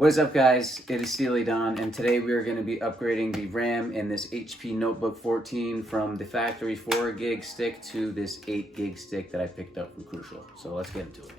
What is up, guys? It is Steely Don, and today we are going to be upgrading the RAM in this HP Notebook 14 from the factory 4 gig stick to this 8 gig stick that I picked up from Crucial. So let's get into it.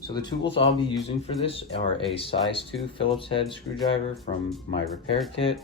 So the tools I'll be using for this are a size 2 Phillips head screwdriver from my repair kit,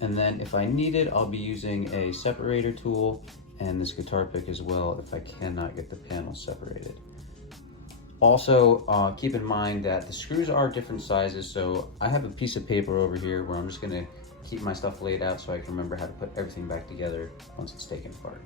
and then if I need it, I'll be using a separator tool and this guitar pick as well if I cannot get the panels separated. Also, keep in mind that the screws are different sizes, so I have a piece of paper over here where I'm just gonna keep my stuff laid out so I can remember how to put everything back together once it's taken apart.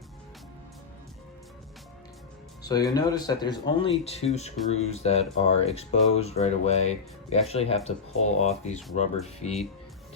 So you'll notice that there's only 2 screws that are exposed right away. We actually have to pull off these rubber feet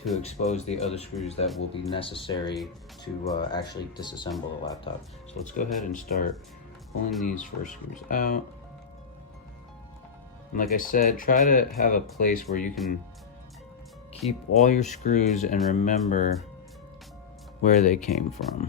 to expose the other screws that will be necessary to actually disassemble the laptop. So let's go ahead and start pulling these first screws out. And like I said, try to have a place where you can keep all your screws and remember where they came from.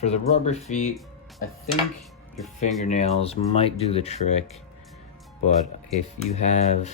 For the rubber feet, I think your fingernails might do the trick, but if you have,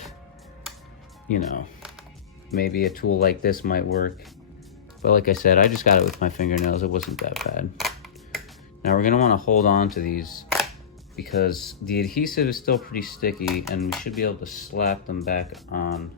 maybe a tool like this might work. But like I said, I just got it with my fingernails. It wasn't that bad. Now we're gonna wanna hold on to these because the adhesive is still pretty sticky and we should be able to slap them back on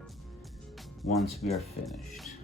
once we are finished.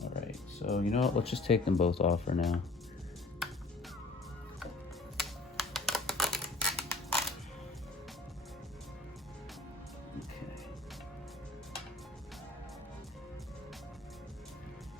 All right, so you know what, let's just take them both off for now. Okay.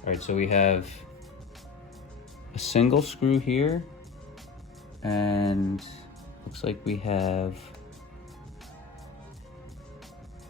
All right, so we have a single screw here, and looks like we have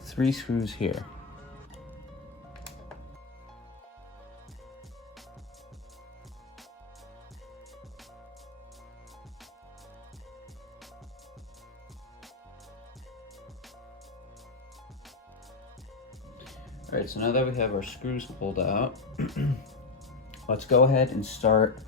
3 screws here. All right, so now that we have our screws pulled out, let's go ahead and start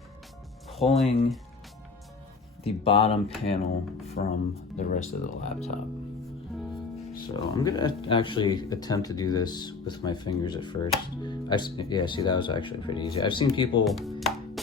pulling the bottom panel from the rest of the laptop. So I'm gonna actually attempt to do this with my fingers at first. Yeah, see, that was actually pretty easy. I've seen people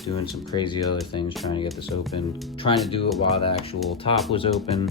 doing some crazy other things trying to get this open, trying to do it while the actual top was open.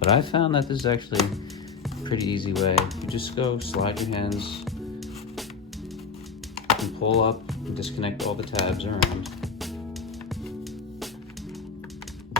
But I found that this is actually a pretty easy way. You just go slide your hands and pull up and disconnect all the tabs around.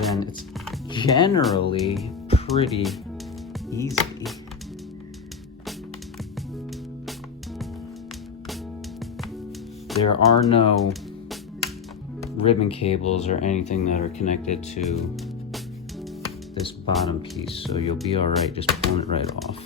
Then it's generally pretty easy. There are no ribbon cables or anything that are connected to this bottom piece, so you'll be all right just pulling it right off.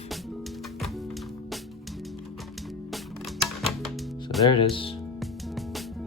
So there it is.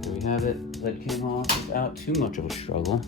There we have it. That came off without too much of a struggle.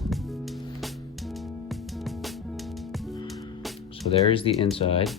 So there's the inside.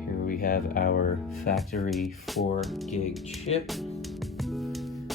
Here we have our factory 4 gig chip. And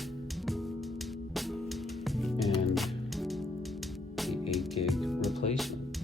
the 8 gig replacement.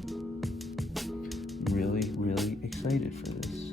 I'm really, really excited for this.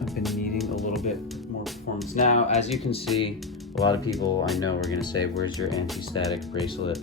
I've been needing a little bit more performance. Now, as you can see, a lot of people I know are gonna say, where's your anti-static bracelet?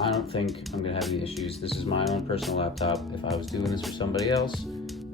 I don't think I'm gonna have any issues. This is my own personal laptop. If I was doing this for somebody else,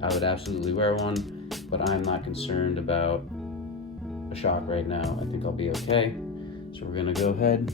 I would absolutely wear one, but I'm not concerned about a shock right now. I think I'll be okay. So we're gonna go ahead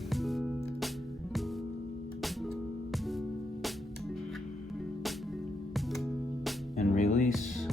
and release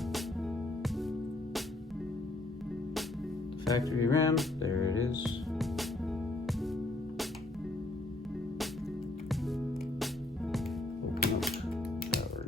the factory RAM. There it is.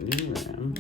New RAM.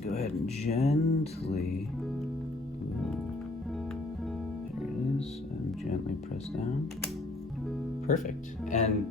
Go ahead and gently, there it is, and gently press down. Perfect. And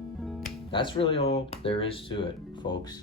that's really all there is to it, folks.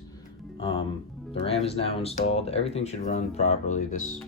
The RAM is now installed. Everything should run properly. This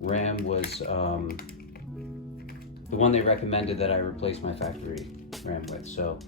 RAM was the one they recommended that I replace my factory RAM with. So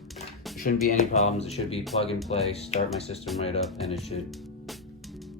there shouldn't be any problems. It should be plug and play, start my system right up, and it should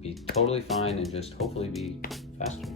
be totally fine and just hopefully be faster.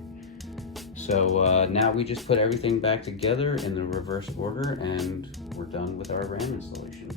So now we just put everything back together in the reverse order and we're done with our RAM installation.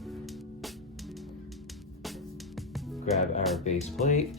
Grab our base plate.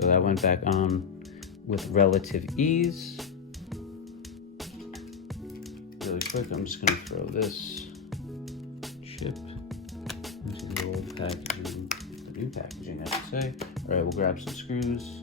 So that went back on with relative ease. Really quick, I'm just gonna throw this chip into the old packaging, the new packaging, I should say. All right, we'll grab some screws,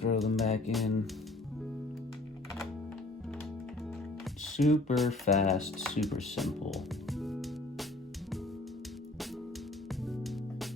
throw them back in. Super fast, super simple.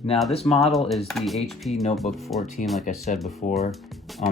Now this model is the HP Notebook 14, like I said before.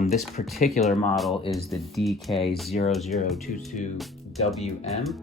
This particular model is the DK0022WM,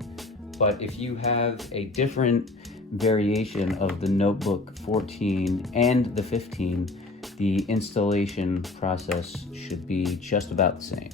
but if you have a different variation of the Notebook 14 and the 15, the installation process should be just about the same.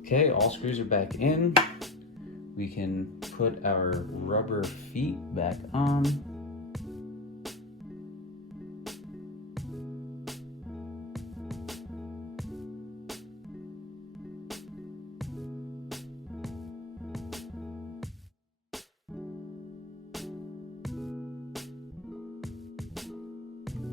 Okay, all screws are back in. We can put our rubber feet back on.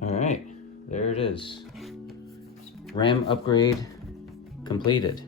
All right, there it is. RAM upgrade completed.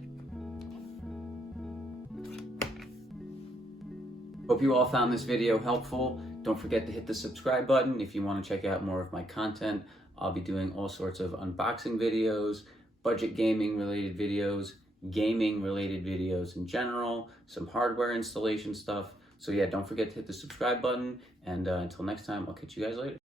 Hope you all found this video helpful. Don't forget to hit the subscribe button if you want to check out more of my content. I'll be doing all sorts of unboxing videos, budget gaming related videos, gaming related videos in general, some hardware installation stuff. So yeah, don't forget to hit the subscribe button, and until next time, I'll catch you guys later.